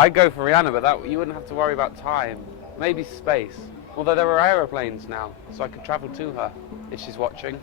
I'd go for Rihanna, but you wouldn't have to worry about time. Maybe space. Although there are aeroplanes now, so I could travel to her if she's watching.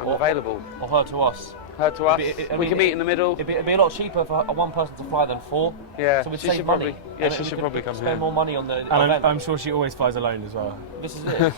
I'm available. Or her to us. Her to us. We can meet in the middle. It'd be a lot cheaper for one person to fly than 4. Yeah, so we'd she save should money. probably. Yeah, she should probably come here. Spend more money on the and event. I'm sure she always flies alone as well. This is it.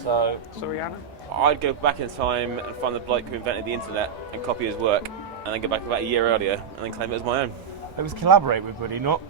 So Rihanna? I'd go back in time and find the bloke who invented the internet and copy his work, and then go back about a year earlier and then claim it as my own. It was collaborate with Woody, not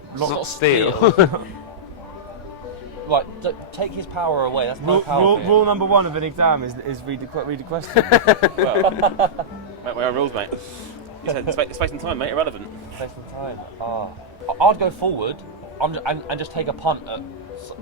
steal. Like, take his power away. That's no power. Rule number 1 of an exam is read the question. Well, make my own rules, mate. You said space and time, mate, irrelevant. Space and time. I'd go forward and just take a punt at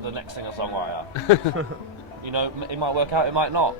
the next singer-songwriter. You know, it might work out, it might not.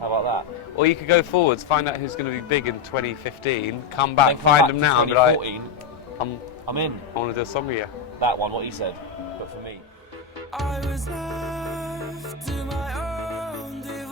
How about that? Or you could go forwards, find out who's going to be big in 2015, come back, find them now, and be like, I'm in. I want to do a song with you. That one, what he said, but for me. I was left to my own devices.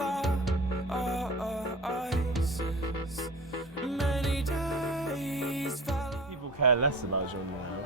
Many days People care less about genre now.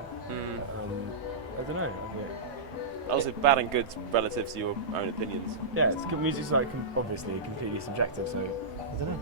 I don't know. Also, bad and good's relative to your own opinions. Yeah, music's like obviously completely subjective, so I don't know.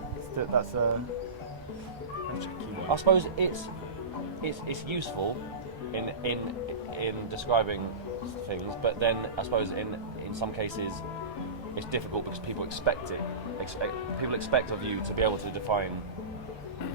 That's a tricky one. I suppose it's useful in describing things, but then I suppose in some cases it's difficult because people expect of you to be able to define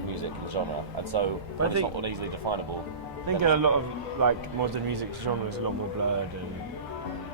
music and the genre, and so when it's not easily definable. I think a lot of like modern music genre is a lot more blurred, and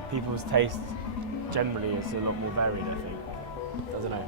people's taste generally is a lot more varied. I think. I don't know.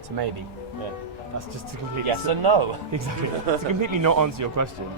So maybe. Yeah. That's just to completely. Yes and no. Exactly. To completely not answer your question.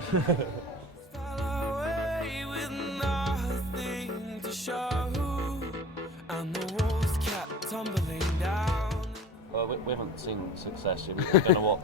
We haven't seen Success yet. We don't know what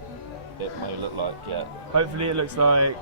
it may look like yet. Hopefully it looks like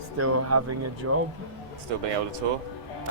still having a job. Still being able to tour.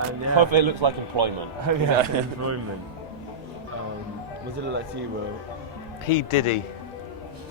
And yeah. Hopefully it looks like employment. Yeah, employment. What did it look like to you, Will? P. Diddy.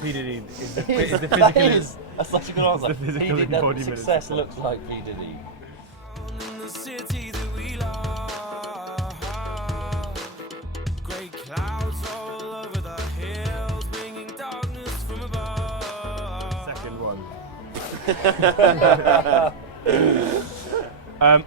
P. Diddy is the physical... That's such a good answer. The physical embodiment. Success looks like P. Diddy.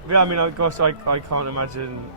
Yeah, I mean, gosh, I can't imagine.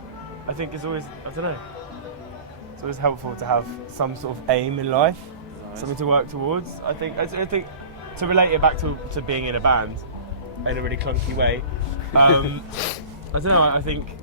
I think it's always, I don't know, it's always helpful to have some sort of aim in life, something to work towards. I think to relate it back to being in a band in a really clunky way. I don't know. I think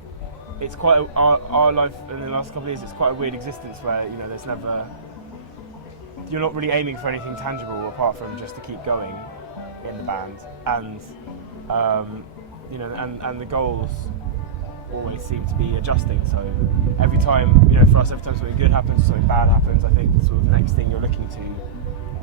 it's quite our life in the last couple of years. It's quite a weird existence where there's never. You're not really aiming for anything tangible apart from just to keep going in the band, and and the goals always seem to be adjusting. So every time, for us, every time something good happens, something bad happens, I think the sort of next thing you're looking to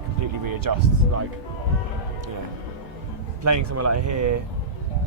completely readjust. Like, playing somewhere like here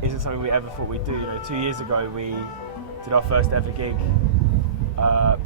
isn't something we ever thought we'd do. 2 years ago we did our first ever gig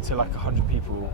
to like 100 people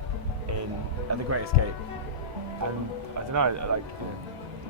at the Great Escape, and I don't know, like.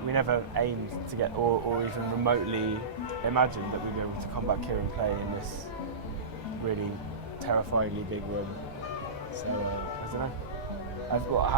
We never aimed to get, or even remotely imagined that we'd be able to come back here and play in this really terrifyingly big room. So I don't know.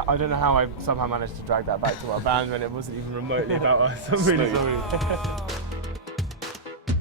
I don't know how I somehow managed to drag that back to our band when it wasn't even remotely about us. I'm really sorry.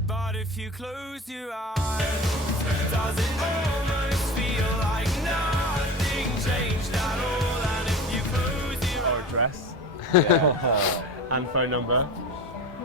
But if you close your eyes, does it almost feel like nothing changed at all? And if you close your eyes, our address. Yeah. And phone number.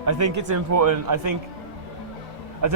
I think it's important. I think the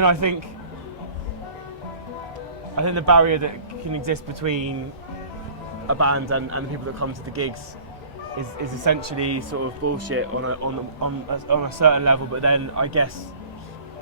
barrier that can exist between a band and the people that come to the gigs is essentially sort of bullshit on a certain level. But then I guess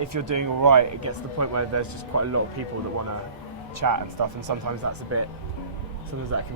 if you're doing all right, it gets to the point where there's just quite a lot of people that want to chat and stuff, and sometimes that can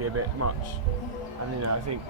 be a bit much. And I think.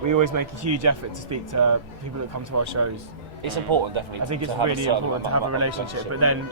We always make a huge effort to speak to people that come to our shows. It's important, definitely. I think it's really important to have a relationship, but then,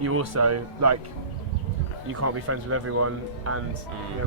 you also, you can't be friends with everyone, and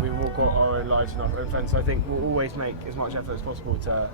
we've all got our own lives and our own friends, so I think we'll always make as much effort as possible to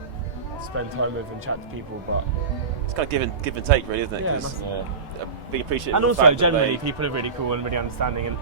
spend time with and chat to people, but It's kind of give and take, really, isn't it? Yeah, 'Cause, massively. being appreciative. and of the also fact that generally they- people are really cool and really understanding, and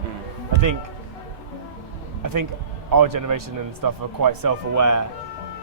I think our generation and stuff are quite self-aware,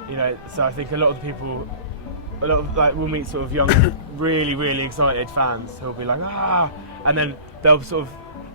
you know. So I think a lot of like we'll meet sort of young, really excited fans who'll be like and then they'll sort of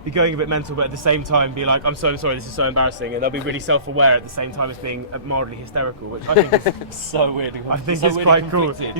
be going a bit mental, but at the same time be like, I'm so sorry, this is so embarrassing, and they'll be really self-aware at the same time as being mildly hysterical, which I think is So weird. I think so it's weirdly quite cool. conflicted.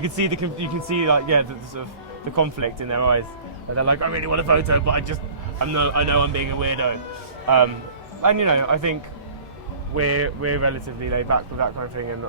You can see like the sort of the conflict in their eyes. And they're like, I really want a photo, but I know I'm being a weirdo. And you know, I think we're relatively laid back with that kind of thing, and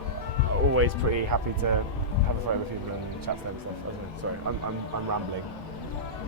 always pretty happy to have a photo with people and chat to them and stuff. I don't know, sorry, I'm rambling.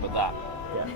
But that. Yeah.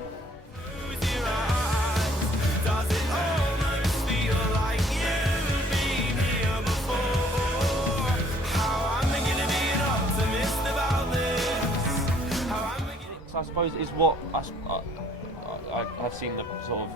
Close your eyes. Does it almost feel like you've been here before? How I'm beginning to be an optimist about this. How I'm beginning. So I suppose is what I've seen the sort of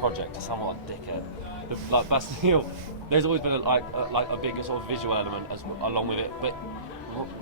project somewhat like dickhead. Like Bastille, there's always been a big sort of visual element along with it, but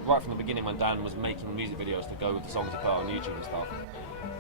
right from the beginning when Dan was making music videos to go with the songs he put out on YouTube and stuff.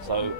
So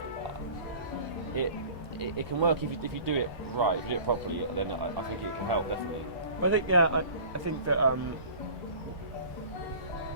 it can work if you do it right, if you do it properly. Then I think it can help definitely. Well, I think that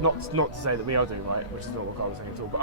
not to say that we are doing right, which is not what Carl was saying at all. But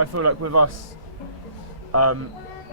I feel like with us,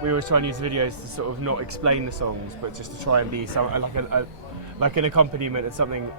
we always try and use videos to sort of not explain the songs, but just to try and be like an accompaniment and something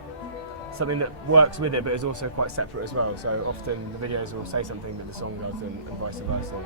that works with it, but is also quite separate as well. So often the videos will say something that the song does, and vice versa.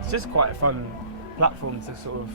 It's just quite a fun platform to sort of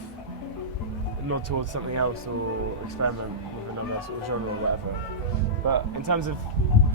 nod towards something else or experiment with another sort of genre or whatever. But in terms of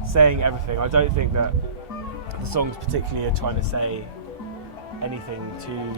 saying everything, I don't think that the songs particularly are trying to say anything too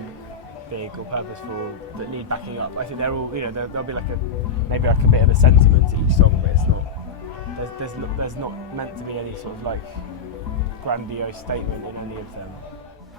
big or purposeful that need backing up. I think they're all, you know, there'll be maybe a bit of a sentiment to each song, but it's not. There's not meant to be any sort of like grandiose statement in any of them.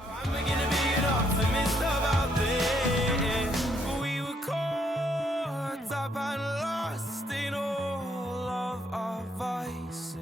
I'm beginning to be an optimist about this. We were caught up and lost in all of our vices.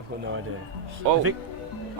I've got no idea. Well, I think-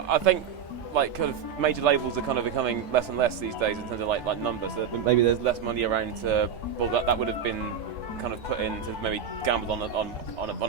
I think like kind of major labels are kind of becoming less and less these days in terms of like numbers. So maybe there's less money around to. Well, that would have been kind of put in to maybe gamble on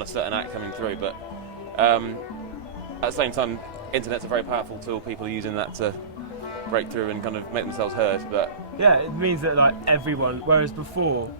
a certain act coming through. But at the same time, internet's a very powerful tool. People are using that to break through and kind of make themselves heard. But Yeah, it means that like everyone, whereas before,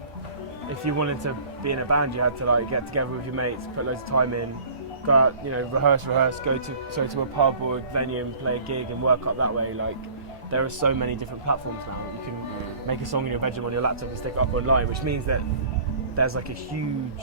if you wanted to be in a band, you had to like get together with your mates, put loads of time in, go out, you know, rehearse, go to a pub or a venue and play a gig and work up that way. Like, there are so many different platforms now. You can make a song in your bedroom on your laptop and stick it up online, which means that there's like a huge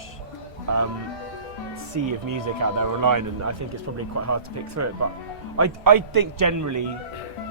sea of music out there online, and I think it's probably quite hard to pick through it. But I think generally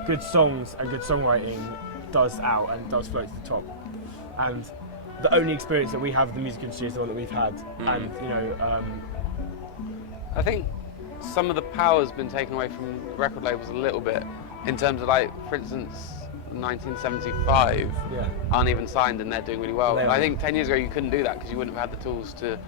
good songs and good songwriting does out and does float to the top. And the only experience that we have of the music industry is the one that we've had. And you know, I think some of the power's been taken away from record labels a little bit, in terms of like, for instance, 1975 yeah. aren't even signed and they're doing really well. They I are. think 10 years ago you couldn't do that because you wouldn't have had the tools to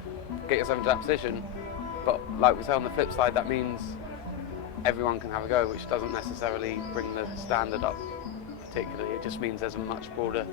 get yourself into that position. But like we say, on the flip side, that means everyone can have a go, which doesn't necessarily bring the standard up particularly. It just means there's a much broader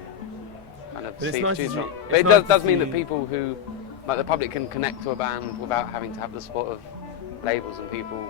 kind of But it's sea nice to choose to from. see- But it's it nice to does mean see- that people who, like the public, can connect to a band without having to have the support of labels and people.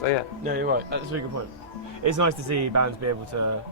So yeah. No, you're right. That's a very good point. It's nice to see bands be able to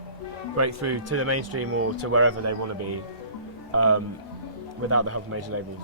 break through to the mainstream or to wherever they want to be without the help of major labels.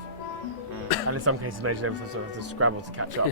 And in some cases, major labels sort of have to scramble to catch up.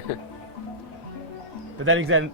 But then again,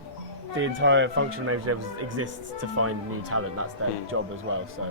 the entire function of major labels exists to find new talent. That's their job as well. So,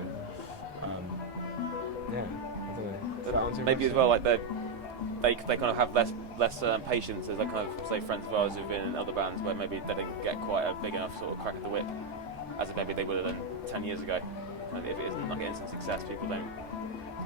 yeah, I don't know. Does that answer your maybe as question? well, like they kind of have less patience as like kind of say friends of ours who've been in other bands where maybe they didn't get quite a big enough sort of crack at the whip as maybe they would have done 10 years ago. And if it isn't like an instant success, people don't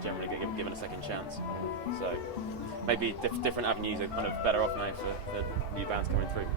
generally get given a second chance. So maybe different avenues are kind of better off now for new bands coming through.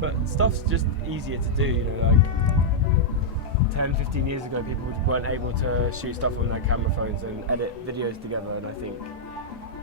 But stuff's just easier to do, you know, like 10, 15 years ago people weren't able to shoot stuff on their camera phones and edit videos together, and I think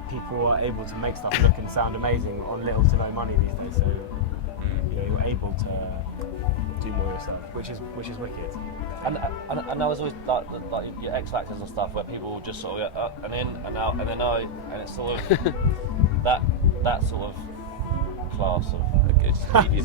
people are able to make stuff look and sound amazing on little to no money these days, so You know, you're able to do more yourself, which is wicked. And there was always like your X Factors and stuff where people just sort of go up and in and out and then out, and it's sort of that sort of class of.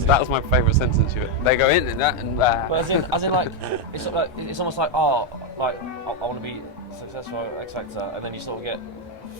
That was my favourite sentence. They go in and that and that. But as in like it's sort of like it's almost like I want to be successful at X Factor, and then you sort of get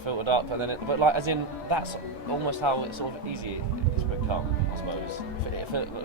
filtered up, and then but like as in that's almost how it's sort of easy it's become, I suppose.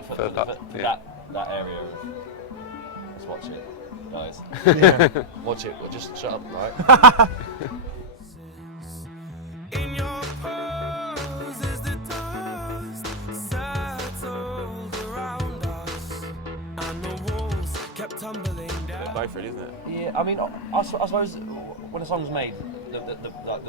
For that area of. Let's watch it, guys. Yeah. Watch it. We'll just shut up, right? In your pose is the dust settled around us, and the walls kept tumbling down. Both really, isn't it? Yeah, I mean, I suppose when a song's made, the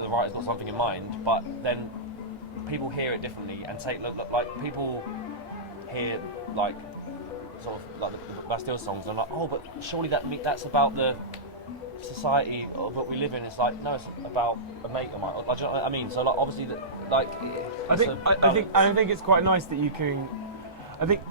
writer's got something in mind, but then people hear it differently and like people hear like sort of like the Bastille songs, and I'm like, oh, but surely that's about the society of what we live in. It's like, no, it's about a mate of mine. Do you know what I mean? So like, obviously, like, I think it's quite nice that you can. I think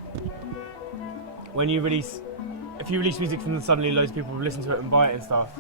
when you if you release music and then suddenly loads of people will listen to it and buy it and stuff,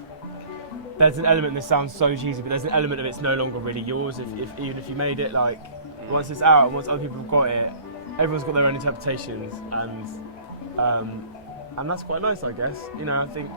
there's an element. This sounds so cheesy, but there's an element of it's no longer really yours. Even if you made it, like once it's out and once other people have got it, everyone's got their own interpretations, and that's quite nice, I guess. You know, I think.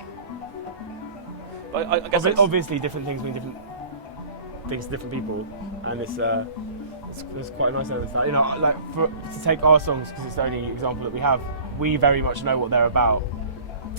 But I guess obviously, different things mean different things to different people, and it's quite nice. You know, like to take our songs because it's the only example that we have. We very much know what they're about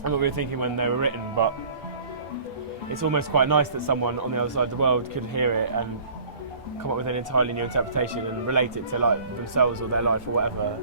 and what we were thinking when they were written, but it's almost quite nice that someone on the other side of the world could hear it and come up with an entirely new interpretation and relate it to like themselves or their life or whatever.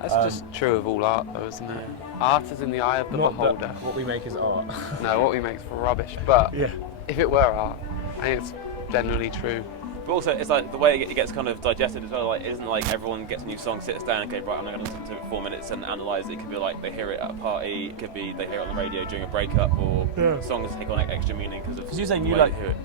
That's just true of all art, though, isn't it? Art is in the eye of the beholder. What we make is art. No, what we make is rubbish. But yeah. If it were art, I think it's generally true. But also, it's like the way it gets kind of digested as well. Like, isn't like everyone gets a new song, sits down, and goes, right, I'm going to listen to it for 4 minutes and analyse it. It could be like they hear it at a party. It could be they hear it on the radio during a breakup, or songs take on extra meaning because you're saying the you way like they hear it.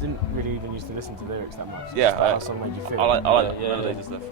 Didn't really even used to listen to lyrics that much. Yeah, Just how a song made you feel. I like melodies and stuff.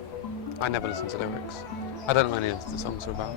I never listen to lyrics. I don't know any of the songs are about.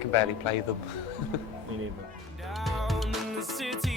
Can barely play them. Me neither. Down in the city